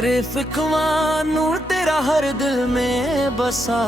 त्रिफिकवा नूर तेरा हर दिल में बसा,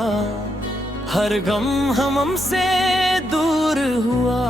हर गम हमसे दूर हुआ।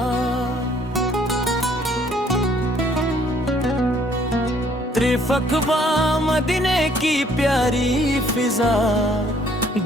त्रिफिकवा मदीने की प्यारी फिजा,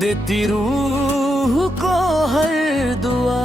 देती रूह को हर दुआ।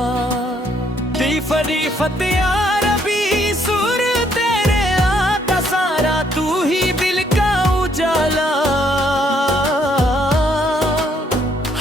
फरीफत यार अभी सुर तेरे आता सारा, तू ही दिल का उजाला।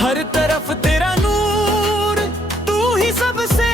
हर तरफ तेरा नूर, तू ही सबसे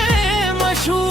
मशहूर।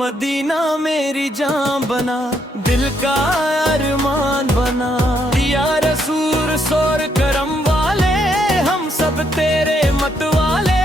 मदीना मेरी जान बना, दिल का अरमान बना। या रसूल सोर करम वाले, हम सब तेरे मत वाले।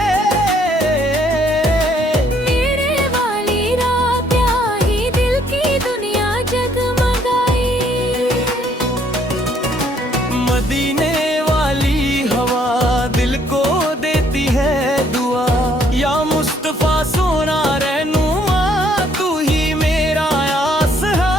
मेरे वाली रात आई, दिल की दुनिया जगमगाई। मदीने वाली हवा दिल को देती है दुआ। या मुस्तफा सोना रहनुमा, तू ही मेरा आसरा।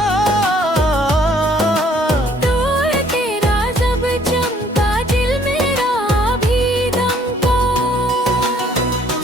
दूर तेरा जब चमका, दिल मेरा भी दमका।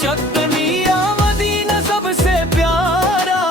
चकनिया मदीना सबसे प्यारा,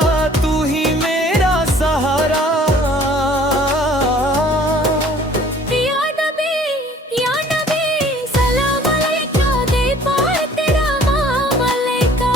तू ही मेरा सहारा। या नबी सलाम अलैका, दे पार तेरा नाम अलैका।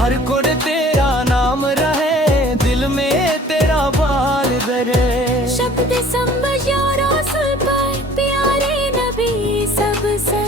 हर कोने तेरा नाम रहे, दिल में तेरा बाल दरे। शब्द संबज या रसूल पर, प्यारे नबी सबसे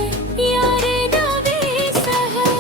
यारे नबी सहे।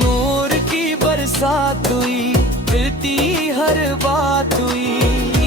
नूर की बरसात हुई, फिरती हर बात हुई।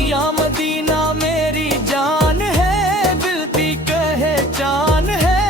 या मदीना मेरी जान है, बिलती पहचान है।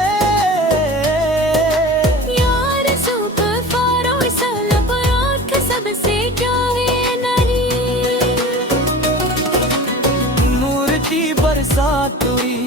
या रसूल पर फारो सलब आँख सबसे चाहे नरी। नूर की बरसात हुई,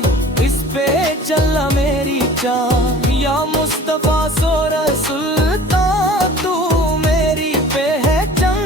इस पे चला मेरी चाह। या मुस्तफा सो रसूलतान, तू मेरी पहचान।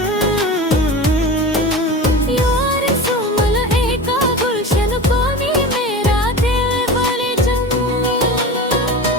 या रसूल मलाइका गुलशन को भी मेरा दिल बड़े चंग।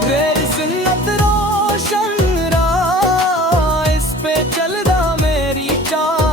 तेरी सुन्नत रोशन राह, इस पे चलदा मेरी चाह।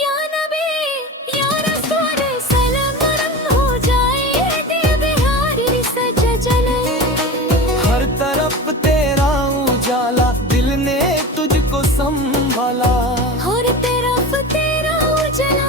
या नबी या रसूल सलाम रंग हो जाए, दिल बिहारी सज जले। हर तरफ तेरा उजाला, दिल ने तुझको संभाला। हर तरफ तेरा उजला,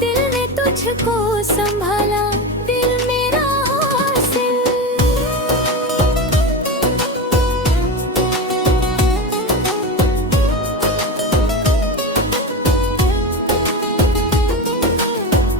दिल ने तुझको संभाला। दिल मेरा हासिल।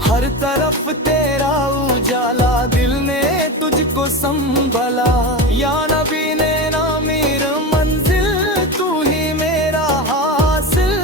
हर तरफ तेरा उजाला, दिल ने तुझको संभाला। या नबी ने ना मेरा मंजिल, तू ही मेरा हासिल।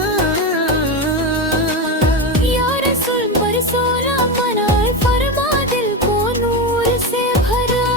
या रसूल पर सोना मनाए, फरमा दिल को नूर से भरा।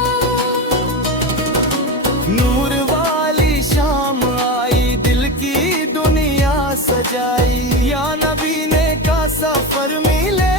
नूर वाली शाम आई, दिल की दुनिया सजाई। या नबी ने का सफर मिले,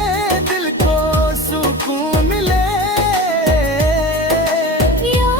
दिल को सुकून मिले। या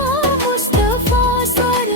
मुस्तफा सर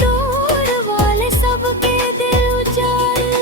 नूर वाले सबके दिल उजाले।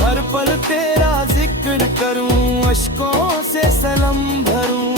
हर पल तेरा जिक्र करूं, अश्कों से सलम भरूं।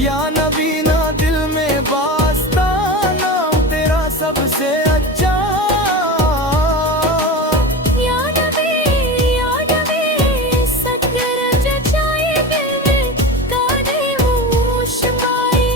या नबी ना दिल में वास्ता, नाम तेरा सबसे अच्छा। या नबी सत्य रच जाए, दिल में गाने होश पाए।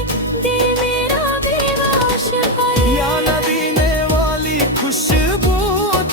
दिल मेरा भी वाश पाए। या नबी ने वाली खुशबू,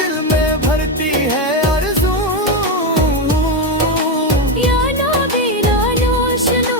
दिल में भरती है आरज़ू। या नबी ना रोशनो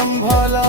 संभाला।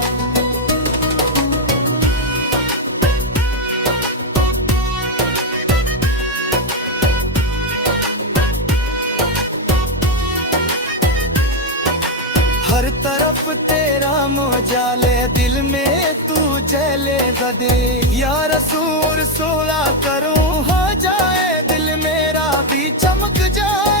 हर तरफ तेरा मोजाले, दिल में तू जले गदे। या रसूल सोला करूं हो जाए दिल मेरा भी चमक जाए।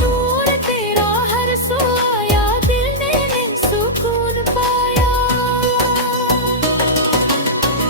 नूर तेरा हर सो आया, दिल ने सुकून पाया।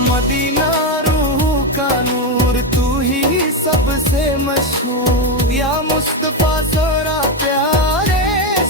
मदीना रूह का नूर, तू ही सबसे मशहूर। या मुस्तफा सोरा प्यारे,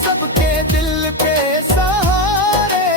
सबके दिल के सहारे।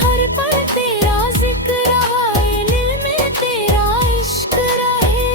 हर पल तेरा जिक्र आए, दिल में तेरा इश्क रहे।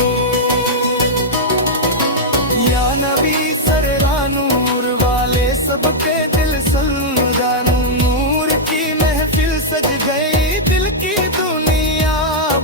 या नबी सररा नूर वाले, सबके दिल सल्दा। नूर की महफिल सज गई, दिल की दुनिया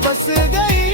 बस गई।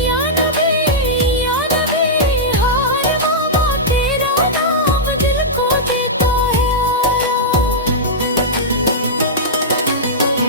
या नबी हाय बाबा, तेरा नाम दिल को देता है आराम।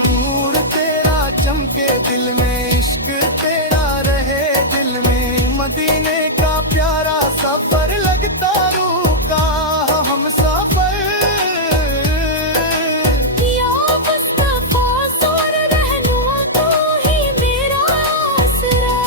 नूर तेरा चमके दिल में, इश्क तेरा रहे दिल में। मदीने का प्यारा सफर लगता, रूह का हम सफर। या मुस्तफा ज़ोर रहनुमा, तू ही मेरा आसरा।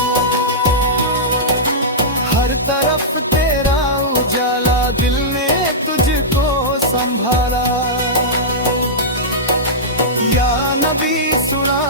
हर तरफ तेरा उजाला, दिल ने तुझको संभाला। या नबी सुना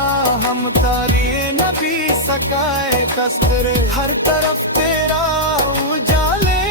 हम तारी, नबी सकाए कस्तर। हर तरफ तेरा उजाले,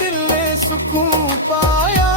दिल ने सुकून पाया।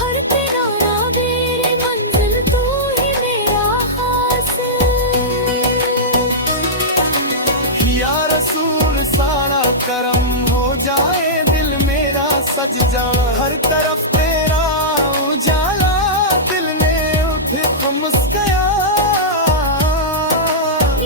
हर किनारा मेरी मंजिल, तू ही मेरा हासिल। या रसूल सारा करम हो जाए, दिल मेरा सज जाए। हर तरफ तेरा उजाला, दिल ने उठ खमस गया।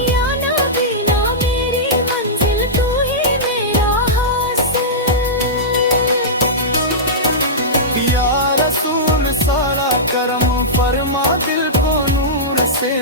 या नबी ना मेरी मंजिल, तू ही मेरा हासिल। या रसूल सारा करम फरमा, दिल को नूर से